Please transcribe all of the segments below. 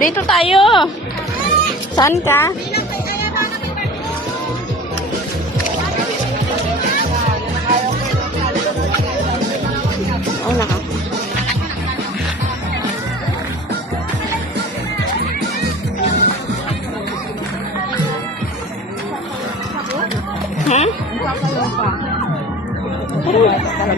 Dito tayo. Saan ka? Oh, naka.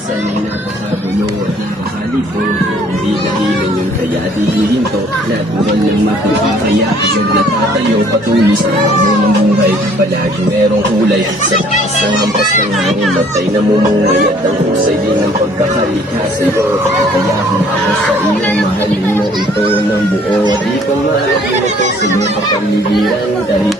Sana'y napakagulo at nakakalito. Hindi dahilan yung kaya di hihinto. Natural ng mapapakaya. Isang natatayo patuloy sa mo ng buhay. Palagi merong kulay. Sa taas ng hampas ng hangin, batay na mumungay. At ang husay din ng pagkakalikha sa'yo. Kaya kung ako sa iyo, mahalin mo ito ng buo. Di ko mahalin ito sa iyong kapaligiran. Kahit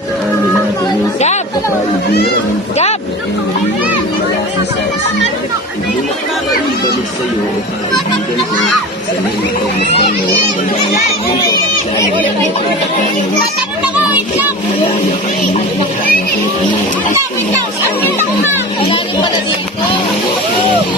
saan natin sa kapaligiran. Gab! Malasa sa isipan. Hindi makakabalik sa'yo, kaibigan ko. Sanay na ko mas mo, wala na ko mundo. Lalo na mo ang kakain mo sa malaya ka, hindi na nakakita mo. Gusto mo sa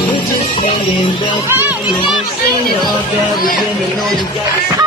we're just staying back in the sing all that we're gonna know you got to say.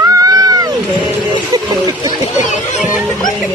Let's go, let's go,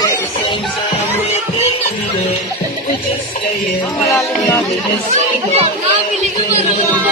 at the same time we're feeling. We're just staying back in the sing all that we're gonna know you got to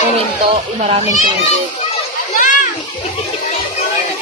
Huminto, maraming tubig.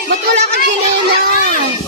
Ba't wala kang sinelas?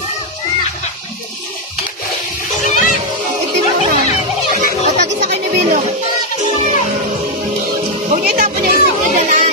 Itinok na. Patagis sa kanya bilog. Huwag niyo tapon niya isip niya dyan.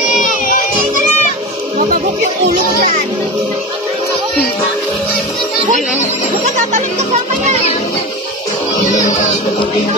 Mapabok yung ulo ko dyan. Huwag ka tatalong kasama niya. Mataksak ka dyan.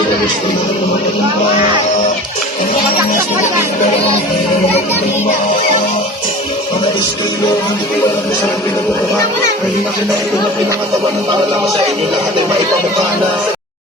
Mga estilo, hindi ko alam na saan pinagbubuhan. Ngayon na kinain ko na pinangatawan ng para lang sa inyo lahat ay maipamukha na.